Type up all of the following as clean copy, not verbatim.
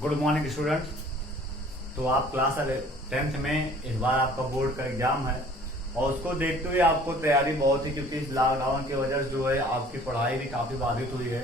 Good morning student. तो आप class 10th में इस बार आपका बोर्ड का एग्जाम है और उसको देखते हुए आपको तैयारी बहुत ही, क्योंकि इस लॉकडाउन की वजह से जो है आपकी पढ़ाई भी काफी बाधित हुई है।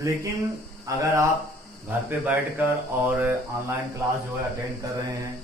लेकिन अगर आप घर पे बैठकर और ऑनलाइन क्लास जो है अटेंड कर रहे हैं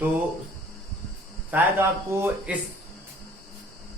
तो शायद आपको इस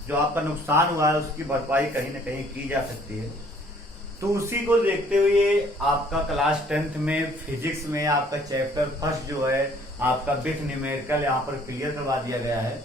जो आपका नुकसान हुआ है उसकी भरपाई कहीं ना कहीं की जा सकती है। तो उसी को देखते हुए आपका क्लास 10th में फिजिक्स में आपका चैप्टर फर्स्ट जो है आपका विथ न्यूमेरिकल यहाँ पर क्लियर करवा दिया गया है।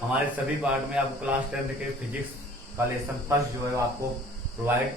हमारे सभी पार्ट में आपको क्लास 10th के फिजिक्स का लेसन फर्स्ट जो है आपको प्रोवाइड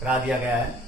करा दिया गया है।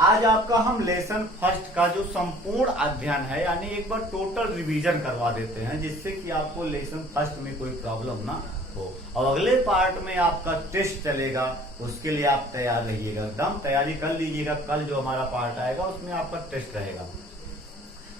आज आपका हम लेसन फर्स्ट का जो संपूर्ण अध्ययन है यानी एक बार टोटल रिवीजन करवा देते हैं, जिससे कि आपको लेसन फर्स्ट में कोई प्रॉब्लम ना हो। और अगले पार्ट में आपका टेस्ट चलेगा, उसके लिए आप तैयार रहिएगा, एकदम तैयारी कर लीजिएगा। कल जो हमारा पार्ट आएगा उसमें आपका टेस्ट रहेगा।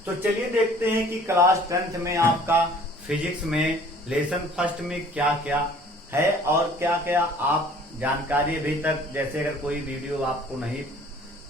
तो चलिए देखते हैं कि क्लास 10th में आपका फिजिक्स में लेसन फर्स्ट में क्या क्या है और क्या क्या आप जानकारी अभी तक, जैसे अगर कोई वीडियो आपको नहीं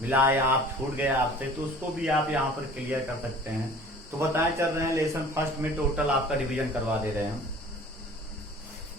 मिला या आप छूट गया आपसे तो उसको भी आप यहाँ पर क्लियर कर सकते हैं। तो बताएं चल रहे हैं लेसन फर्स्ट में टोटल आपका रिवीजन करवा दे रहे हैं।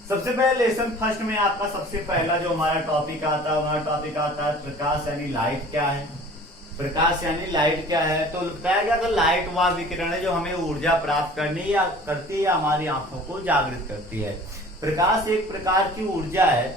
सबसे पहले लेसन फर्स्ट में आपका सबसे पहला जो हमारा टॉपिक आता है प्रकाश यानी लाइट क्या है। प्रकाश यानी लाइट क्या है तो बताया गया था लाइट वह विकिरण है जो हमें ऊर्जा प्राप्त करनी या करती है या हमारी आंखों को जागृत करती है। प्रकाश एक प्रकार की ऊर्जा है।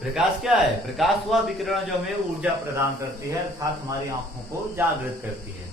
प्रकाश क्या है? प्रकाश वह विकिरण जो हमें ऊर्जा प्रदान करती है अर्थात हमारी आंखों को जागृत करती है।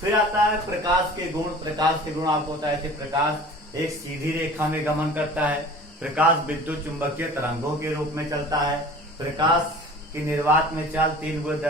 फिर आता है प्रकाश के गुण। प्रकाश के गुण आपको होता है कि प्रकाश एक सीधी रेखा में गमन करता है। प्रकाश विद्युत चुंबकीय तरंगों के रूप में चलता है। प्रकाश की निर्वात में चाल 3 ×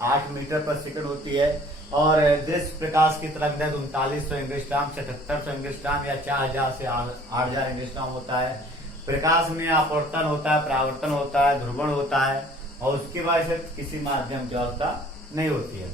10⁸ मीटर पर सेकंड होती है और दृश्य प्रकाश की तरंग दैर्घ्य 3900 एंगस्ट्रॉम, 7700 एंगस्ट्रॉम या 4000 से 8000 एंगस्ट्रॉम होता है। प्रकाश में अपवर्तन होता है, परावर्तन होता है, ध्रुवण होता है और उसके बाद से किसी माध्यम की अवस्था नहीं होती है।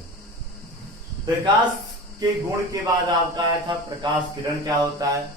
प्रकाश के गुण के बाद आपका आया था प्रकाश किरण क्या होता है।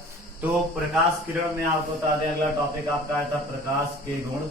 तो प्रकाश किरण में आपको बता दें, अगला टॉपिक आपका आया था प्रकाश के गुण,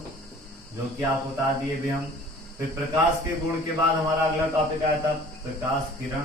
जो कि आपको बता दिए भी हम। फिर प्रकाश के गुण के बाद हमारा अगला टॉपिक आया था प्रकाश किरण।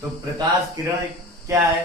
तो प्रकाश किरण क्या है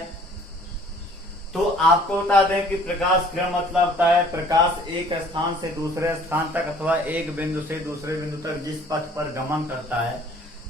तो आपको बता दें कि प्रकाश किरण मतलब होता है प्रकाश एक स्थान से दूसरे स्थान तक अथवा एक बिंदु से दूसरे बिंदु तक जिस पथ पर गमन करता है।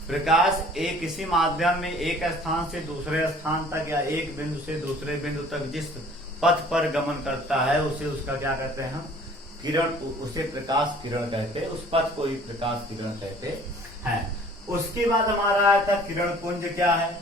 प्रकाश एक किसी माध्यम में एक स्थान से दूसरे स्थान तक या एक बिंदु से दूसरे बिंदु तक जिस पथ पर गमन करता है उसे उसका क्या कहते हैं हम किरण, उसे प्रकाश किरण कहते हैं। उस पथ को ही प्रकाश किरण कहते हैं। उसके बाद हमारा आया था किरण पुंज क्या है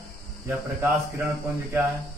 या प्रकाश किरण पुंज क्या है।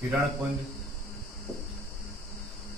किरण पुंज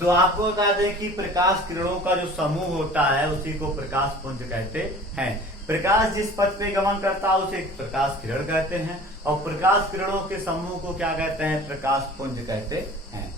तो आपको बता दें कि प्रकाश किरणों का जो समूह होता है उसी को प्रकाश पुंज कहते हैं। प्रकाश जिस पथ पे गमन करता है उसे प्रकाश किरण कहते हैं और प्रकाश किरणों के समूह को क्या कहते हैं? प्रकाश पुंज कहते हैं।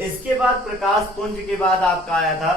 इसके बाद प्रकाश पुंज के बाद आपका आया था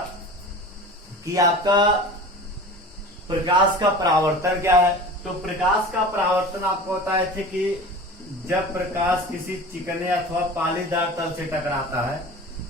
कि आपका प्रकाश का परावर्तन क्या है। तो प्रकाश का परावर्तन आपको बताए थे कि जब प्रकाश किसी चिकने अथवा पालीदार तल से टकराता है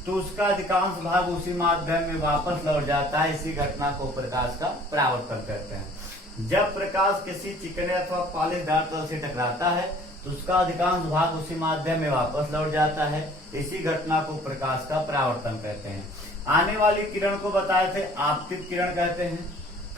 तो उसका अधिकांश भाग उसी माध्यम में वापस लौट जाता है। इसी घटना को प्रकाश का परावर्तन कहते हैं। जब प्रकाश किसी चिकने अथवा पालीदार तल से टकराता है तो उसका अधिकांश भाग उसी माध्यम में वापस लौट जाता है। इसी घटना को प्रकाश का परावर्तन कहते हैं। आने वाली किरण को बताए थे आपतित किरण कहते हैं।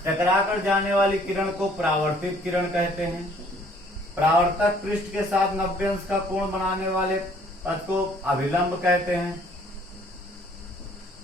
टकरा कर जाने वाली किरण को परावर्तित किरण कहते हैं। परावर्तक पृष्ठ के साथ 90 अंश का कोण बनाने वाले पथ को अभिलंब कहते हैं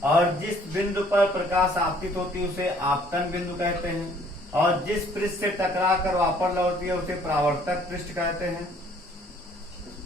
और जिस बिंदु पर प्रकाश आपतित होती है उसे आपतन बिंदु कहते हैं और जिस पृष्ठ से टकरा कर वापस लौटती है उसे परावर्तक पृष्ठ कहते हैं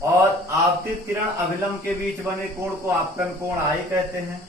और आपतित किरण अभिलंब के बीच बने कोण को आपतन कोण आई कहते हैं।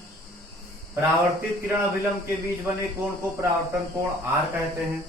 परावर्तित किरण अभिलंब के बीच बने कोण को परावर्तन कोण आर कहते हैं।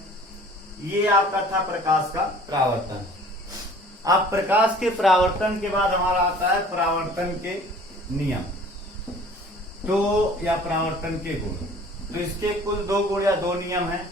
ये आपका था प्रकाश का परावर्तन। अब प्रकाश के परावर्तन के बाद हमारा आता है परावर्तन के नियम तो या परावर्तन के गुण। तो इसके कुल 2 गुण या 2 नियम हैं।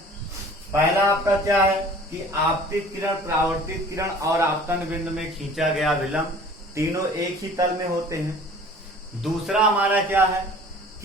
पहला आपका क्या है कि आपतित किरण, परावर्तित किरण और आपतन बिंदु में खींचा गया विलंब तीनों एक ही तल में होते हैं। दूसरा हमारा क्या है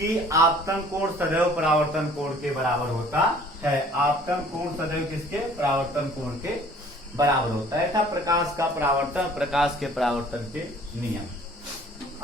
कि आपतन कोण सदैव परावर्तन कोण के बराबर होता है। आपतन कोण सदैव किसके? परावर्तन कोण के बराबर होता है। था प्रकाश का परावर्तन, प्रकाश के परावर्तन के नियम।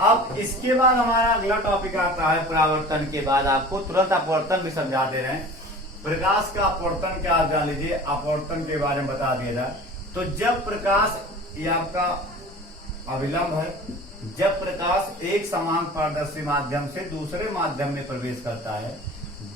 अब इसके बाद हमारा अगला टॉपिक आता है, परावर्तन के बाद आपको तुरंत अपवर्तन भी समझा दे रहे हैं। प्रकाश का अपवर्तन क्या जान लीजिए, अपवर्तन के बारे में बता दिया जाए तो जब प्रकाश, ये आपका अभिलंब है, जब प्रकाश एक समान पारदर्शी माध्यम से दूसरे माध्यम में प्रवेश करता है,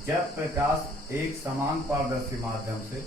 जब प्रकाश एक समान पारदर्शी माध्यम से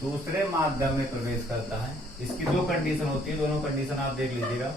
दूसरे माध्यम में प्रवेश करता है, इसकी दो कंडीशन होती है, दोनों कंडीशन आप देख लीजिएगा।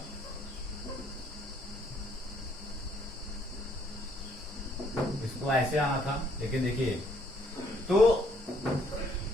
इसको ऐसे आना था, लेकिन देखिए, तो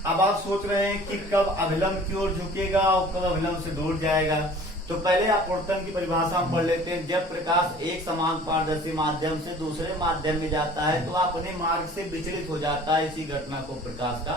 अब आप सोच रहे हैं कि कब अभिलंब की ओर झुकेगा और कब अभिलंब से दूर जाएगा। तो पहले अपवर्तन की परिभाषा हम पढ़ लेते हैं। जब प्रकाश एक समान पारदर्शी माध्यम से दूसरे माध्यम में जाता है तो अपने मार्ग से विचलित हो जाता है, इसी घटना को प्रकाश का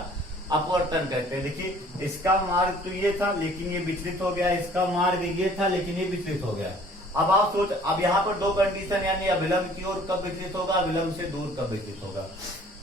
अपवर्तन कहते हैं। देखिए, इसका मार्ग तो ये था लेकिन ये विचलित हो गया, इसका मार्ग ये था लेकिन ये विचलित हो गया। अब आप सोच, अब यहाँ पर दो कंडीशन, यानी अभिलंब की ओर कब विचलित होगा, अभिलंब से दूर कब विचलित होगा।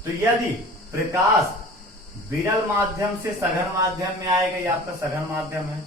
तो यदि प्रकाश विरल माध्यम से सघन माध्यम में आएगा, ये आपका सघन माध्यम है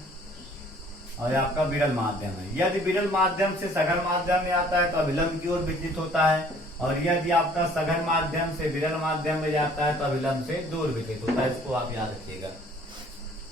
और ये आपका विरल माध्यम है। यदि विरल माध्यम से सघन माध्यम में आता है तो अभिलंब की ओर विचलित होता है, और यदि आपका सघन माध्यम से विरल माध्यम में जाता है तो अभिलंब से दूर विचलित होता है। इसको आप याद रखिएगा।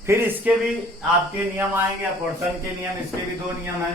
फिर इसके भी आपके नियम आएंगे, अपवर्तन के नियम। इसके भी दो नियम है।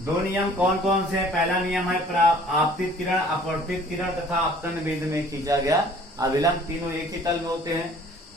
दो नियम कौन कौन से हैं? पहला नियम है आपतित किरण, अपवर्तित किरण तथा आपतन वेद में खींचा गया अभिलंब, तीनों एक ही तल में होते हैं।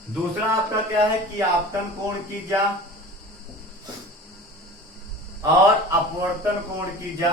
दूसरा आपका क्या है कि आपतन कोण की जा और अपवर्तन कोण की जा,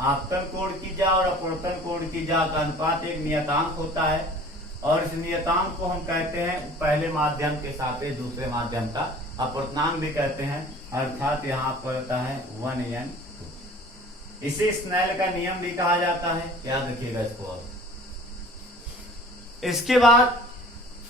आपतन कोण की जा और अपवर्तन कोण की जा का अनुपात एक नियतांक होता है, और इस नियतांक को हम कहते हैं पहले माध्यम के सापेक्ष दूसरे माध्यम का अपवर्तनांक भी कहते हैं, अर्थात यहाँ पर होता है 1n। इसे स्नेल का नियम भी कहा जाता है, याद रखिएगा इसको। अब इसके बाद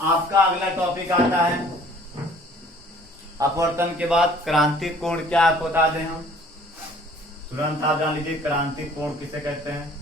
आपका अगला टॉपिक आता है अपवर्तन के बाद क्रांतिक कोण। क्या आपको बता दें हम, तुरंत आप जान लीजिए क्रांतिक कोण किसे कहते हैं,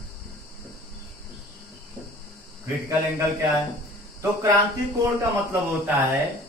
क्रिटिकल एंगल क्या है। तो क्रांतिक कोण का मतलब होता है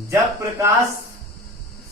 जब प्रकाश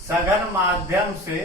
सघन माध्यम से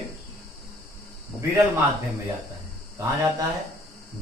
विरल माध्यम में जाता है। कहां जाता है?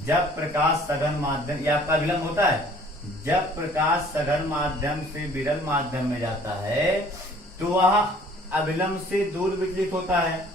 जब प्रकाश सघन माध्यम, या आपका अभिलंब होता है, जब प्रकाश सघन माध्यम से विरल माध्यम में जाता है तो वह अभिलंब से दूर विचलित होता है।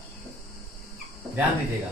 ध्यान दीजिएगा,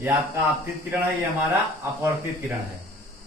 ये आपका आपतित किरण है, ये हमारा अपवर्तित किरण है।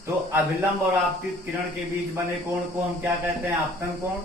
तो अभिलंब और आपतित किरण के बीच बने कोण को हम क्या कहते हैं? आपतन कोण।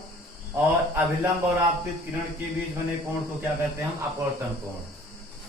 और अभिलंब और आपतित किरण के बीच बने कोण को क्या कहते हैं हम? अपवर्तन कोण।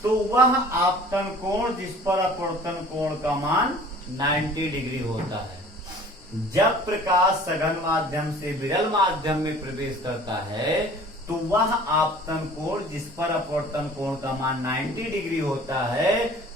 तो वह आपतन कोण जिस पर अपवर्तन कोण का मान 90 डिग्री होता है। जब प्रकाश सघन माध्यम से विरल माध्यम में प्रवेश करता है तो वह आपतन कोण जिस पर अपवर्तन कोण का मान 90 डिग्री होता है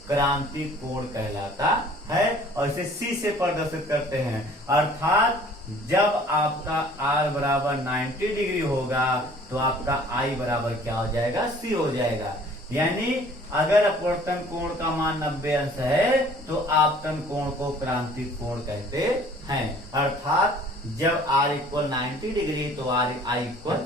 क्रांतिक कोण कहलाता है, और इसे C से प्रदर्शित करते हैं। अर्थात जब आपका R बराबर 90 डिग्री होगा तो आपका I बराबर क्या हो जाएगा? C हो जाएगा। यानी अगर अपवर्तन कोण का मान 90 अंश है तो आपतन कोण को क्रांतिक कोण कहते हैं। अर्थात जब R इक्वल 90 डिग्री तो I इक्वल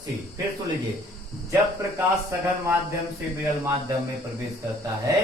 C। फिर सुन लीजिए, जब प्रकाश सघन माध्यम से विरल माध्यम में प्रवेश करता है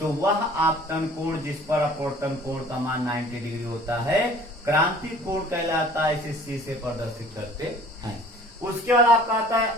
तो वह आपतन कोण जिस पर अपवर्तन कोण का मान 90 डिग्री होता है क्रांतिक कोण कहलाता है, इसे C से प्रदर्शित करते हैं। उसके बाद आपका आता है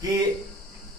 कि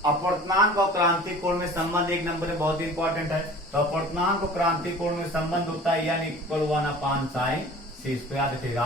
अपवर्तनांक और क्रांतिक कोण में संबंध एक नंबर में बहुत इंपॉर्टेंट है। तो अपवर्तनांक और क्रांतिक कोण में संबंध होता है यानी इक्वल 1/sin C। इसको याद रखिएगा,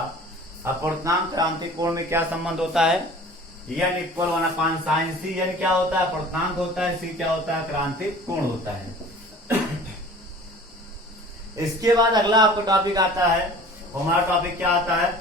अपवर्तनांक क्रांतिक कोण में क्या संबंध होता है? यानी इक्वल 1/sin C। यानी क्या होता है? अपवर्तनांक होता है, C क्या होता है? क्रांतिक कोण होता है। इसके बाद अगला आपका टॉपिक आता है, हमारा टॉपिक क्या आता है?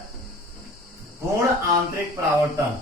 पूर्ण आंतरिक परावर्तन।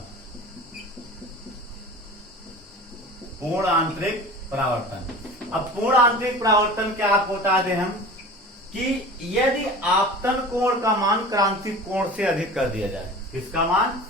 पूर्ण आंतरिक परावर्तन। अब पूर्ण आंतरिक परावर्तन क्या आपको बता दें हम कि यदि आपतन कोण का मान क्रांतिक कोण से अधिक कर दिया जाए। किसका मान?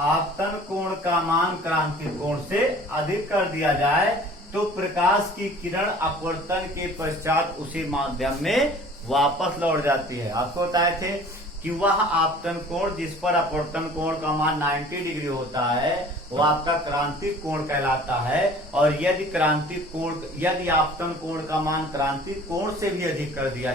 आपतन कोण का मान क्रांतिक कोण से अधिक कर दिया जाए तो प्रकाश की किरण अपवर्तन के पश्चात उसी माध्यम में वापस लौट जाती है। आपको बताए थे कि वह आपतन कोण जिस पर अपवर्तन कोण का मान 90 डिग्री होता है वो आपका क्रांतिक कोण कहलाता है। और यदि आपतन कोण का मान क्रांतिक कोण से भी अधिक कर दिया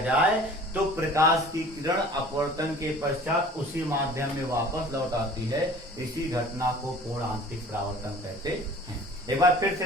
जाए तो प्रकाश की किरण अपवर्तन के पश्चात उसी माध्यम में वापस लौट आती है। इसी घटना को पूर्ण आंतरिक परावर्तन कहते हैं। एक बार फिर से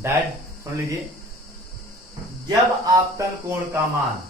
दैट सुन लीजिए, जब आपतन कोण का मान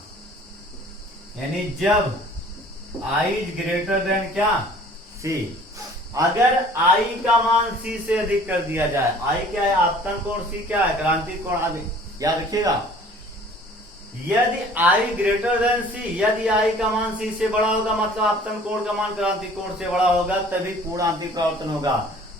यानी जब I इज ग्रेटर देन क्या C, अगर I का मान C से अधिक कर दिया जाए, I क्या है आपतन कोण, C क्या है क्रांतिक कोण, याद रखिएगा। यदि I ग्रेटर देन C, यदि I का मान C से बड़ा होगा मतलब आपतन कोण का मान क्रांतिक कोण से बड़ा होगा तभी पूर्ण आंतरिक परावर्तन होगा।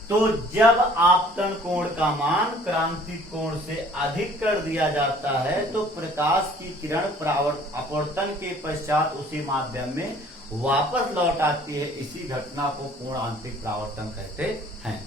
तो जब आपतन कोण का मान क्रांतिक कोण से अधिक कर दिया जाता है तो प्रकाश की किरण अपवर्तन के पश्चात उसी माध्यम में वापस लौट आती है। इसी घटना को पूर्ण आंतरिक परावर्तन कहते हैं।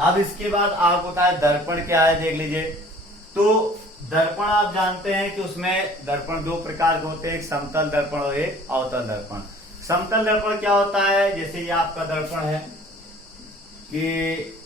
अब इसके बाद आपको बताया दर्पण क्या है, देख लीजिए। तो दर्पण आप जानते हैं कि उसमें दर्पण दो प्रकार के होते हैं, एक समतल दर्पण और एक अवतल दर्पण। समतल दर्पण क्या होता है, जैसे ये आपका दर्पण है कि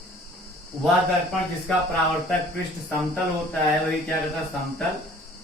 वह दर्पण जिसका परावर्तक पृष्ठ समतल होता है वही क्या कहता है, समतल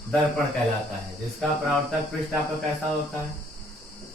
दर्पण कहलाता है। जिसका परावर्तक पृष्ठ आपका कैसा होता है।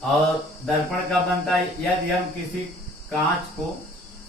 और दर्पण का बनता है यदि हम किसी कांच को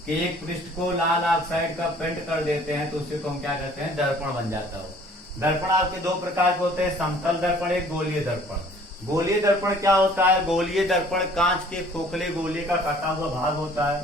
के एक पृष्ठ को लाल ऑक्साइड का पेंट कर देते हैं तो उसे को हम क्या कहते हैं, दर्पण बन जाता है। दर्पण आपके दो प्रकार के होते हैं, समतल दर्पण, एक गोलीय दर्पण। गोलीय दर्पण क्या होता है, गोलीय दर्पण कांच के खोखले गोले का कटा हुआ भाग होता है,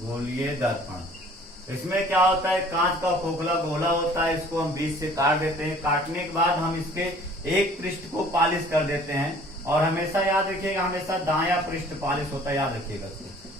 गोलीय दर्पण। इसमें क्या होता है, कांच का खोखला गोला होता है, इसको हम बीच से काट देते हैं। काटने के बाद हम इसके एक पृष्ठ को पॉलिश कर देते हैं। और हमेशा याद रखिएगा, हमेशा दायां पृष्ठ पॉलिश होता है, याद रखिएगा।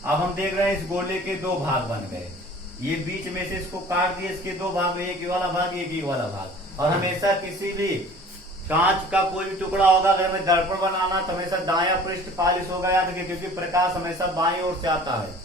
अब हम देख रहे हैं इस गोले के दो भाग बन गए, ये बीच में से इसको काट दिए, इसके दो भाग, एक ये वाला भाग एक ये वाला भाग। और हमेशा किसी भी कांच का कोई भी टुकड़ा होगा अगर हमें दर्पण बनाना तो हमेशा दायां पृष्ठ पॉलिश होगा, याद रखिए, क्योंकि प्रकाश हमेशा बाईं ओर से आता है।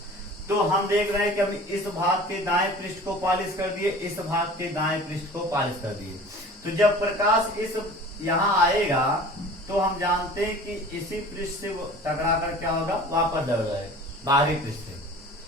तो हम देख रहे हैं कि हम इस भाग के दाएं पृष्ठ को पॉलिश कर दिए, इस भाग के दाएं पृष्ठ को पॉलिश कर दिए। तो जब प्रकाश इस यहाँ आएगा तो हम जानते हैं कि इसी पृष्ठ से टकरा कर क्या होगा, वापस लौट जाएगा बाहरी पृष्ठ से,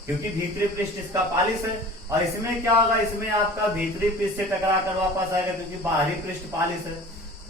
क्योंकि भीतरी पृष्ठ इसका पॉलिश है। और इसमें क्या होगा, इसमें आपका भीतरी पृष्ठ से टकरा कर वापस आएगा क्योंकि बाहरी पृष्ठ पॉलिश है।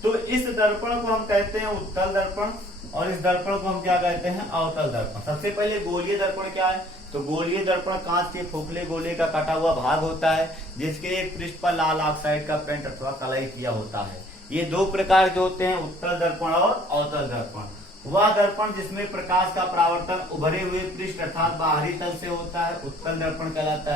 तो इस दर्पण को हम कहते हैं उत्तल दर्पण और इस दर्पण को हम क्या कहते हैं, अवतल दर्पण। सबसे पहले गोलीय दर्पण क्या है, तो गोलीय दर्पण कांच के खोखले गोले का कटा हुआ भाग होता है जिसके एक पृष्ठ पर लाल ऑक्साइड का पेंट अथवा कलई किया होता है। ये दो प्रकार के होते हैं, उत्तल दर्पण और अवतल दर्पण। वह दर्पण जिसमें प्रकाश का परावर्तन उभरे हुए पृष्ठ अर्थात बाहरी तल से होता है उत्तल दर्पण कहलाता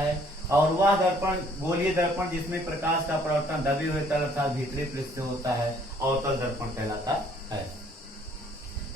है। और वह दर्पण गोलीय दर्पण जिसमें प्रकाश का परावर्तन दबे हुए तल अर्थात भीतरी पृष्ठ से होता है, अवतल दर्पण कहलाता है।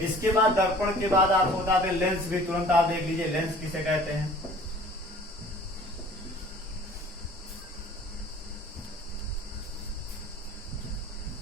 इसके बाद दर्पण के बाद आपको बता दें लेंस भी तुरंत आप देख लीजिए, लेंस किसे कहते हैं।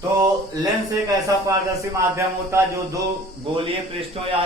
तो लेंस एक ऐसा पारदर्शी माध्यम होता है जो दो गोलीय पृष्ठों या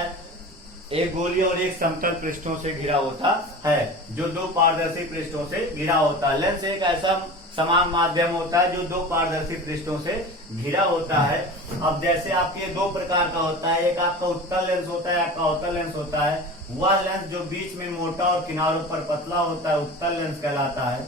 एक गोलीय और एक समतल पृष्ठों से घिरा होता है, जो दो पारदर्शी पृष्ठों से घिरा होता है। लेंस एक ऐसा समान माध्यम होता है जो दो पारदर्शी पृष्ठों से घिरा होता है। अब जैसे आपके दो प्रकार का होता है, एक आपका उत्तल लेंस होता है, आपका अवतल लेंस होता है। वह लेंस जो बीच में मोटा और किनारों पर पतला होता है उत्तल लेंस कहलाता है,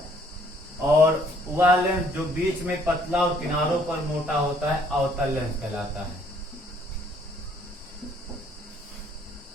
और वह लेंस जो बीच में पतला और किनारों पर मोटा होता है अवतल लेंस कहलाता है।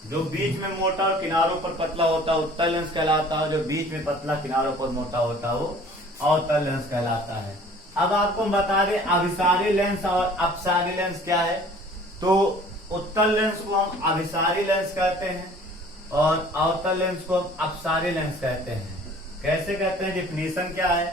जो बीच में मोटा और किनारों पर पतला होता है उत्तल लेंस कहलाता है, जो बीच में पतला किनारों पर मोटा होता है वो अवतल लेंस कहलाता है। अब आपको बता दें अभिसारी लेंस और अपसारी लेंस क्या है। तो उत्तल लेंस को हम अभिसारी लेंस कहते हैं और अवतल लेंस को हम अपसारी लेंस कहते हैं। कैसे कहते हैं, डिफिनीशन क्या है,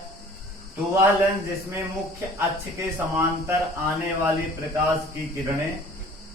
तो वह लेंस जिसमें मुख्य अक्ष के समांतर आने वाली प्रकाश की किरणें,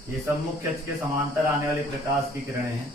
ये सब मुख्य अक्ष के समांतर आने वाली प्रकाश की किरणें हैं,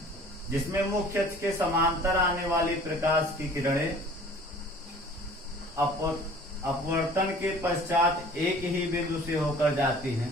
जिसमें मुख्य अक्ष के समांतर आने वाली प्रकाश की किरणें अपवर्तन के पश्चात एक ही बिंदु से होकर जाती हैं।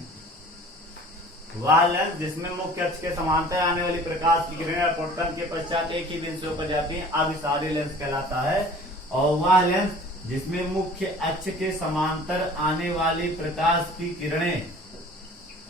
वह लेंस जिसमें मुख्य अक्ष के समांतर आने वाली प्रकाश की किरणें अपवर्तन के पश्चात एक ही बिंदु से होकर जाती हैं अभिसारी लेंस कहलाता है। और वह लेंस जिसमें मुख्य अक्ष के समांतर आने वाली प्रकाश की किरणें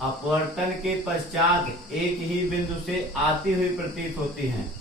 अपवर्तन के पश्चात एक ही बिंदु से आती हुई प्रतीत होती हैं,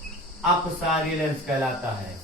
अपसारी लेंस कहलाता है।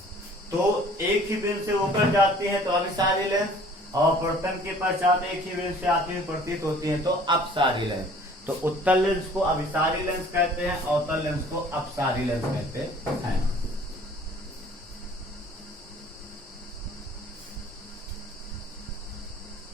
तो एक ही बिंदु से होकर जाती है तो अभिसारी लेंस, और अपवर्तन के पश्चात एक ही बिंदु से आती हुई प्रतीत होती है तो अपसारी लेंस। तो उत्तल लेंस को अभिसारी लेंस कहते हैं, अवतल लेंस को अपसारी लेंस कहते हैं।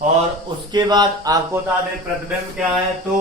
और उसके बाद आपको बता दें प्रतिबिंब क्या है। तो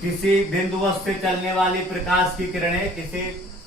किसी बिंदु वस्तु से चलने वाली प्रकाश की किरणें, किसी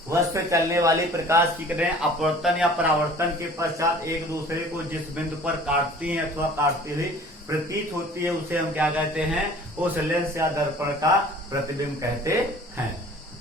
वस्तु से चलने वाली प्रकाश की किरणें अपवर्तन या परावर्तन के पश्चात एक दूसरे को जिस बिंदु पर काटती हैं अथवा काटती हुई प्रतीत होती है उसे हम क्या कहते हैं, उस लेंस या दर्पण का प्रतिबिंब कहते हैं।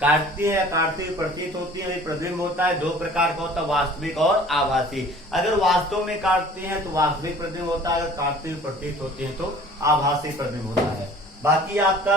काटती है या काटती हुई प्रतीत होती है, प्रतिबिंब होता है दो प्रकार का होता है, वास्तविक और आभासी। अगर वास्तव में काटती है तो वास्तविक प्रतिबिंब होता है, अगर काटती हुई प्रतीत होती है तो आभासी प्रतिबिंब होता है। बाकी आपका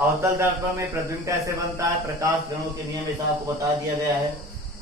अवतल दर्पण में प्रतिबिंब कैसे बनता है, प्रकाश गणों के नियम ऐसा आपको बता दिया गया है।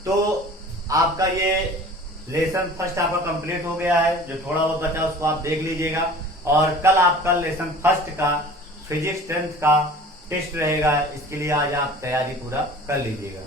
तो आपका ये लेसन फर्स्ट आपका कंप्लीट हो गया है, जो थोड़ा बहुत बचा उसको आप देख लीजिएगा। और कल आपका लेसन फर्स्ट का फिजिक्स 10th का टेस्ट रहेगा, इसके लिए आज आप तैयारी पूरा कर लीजिएगा।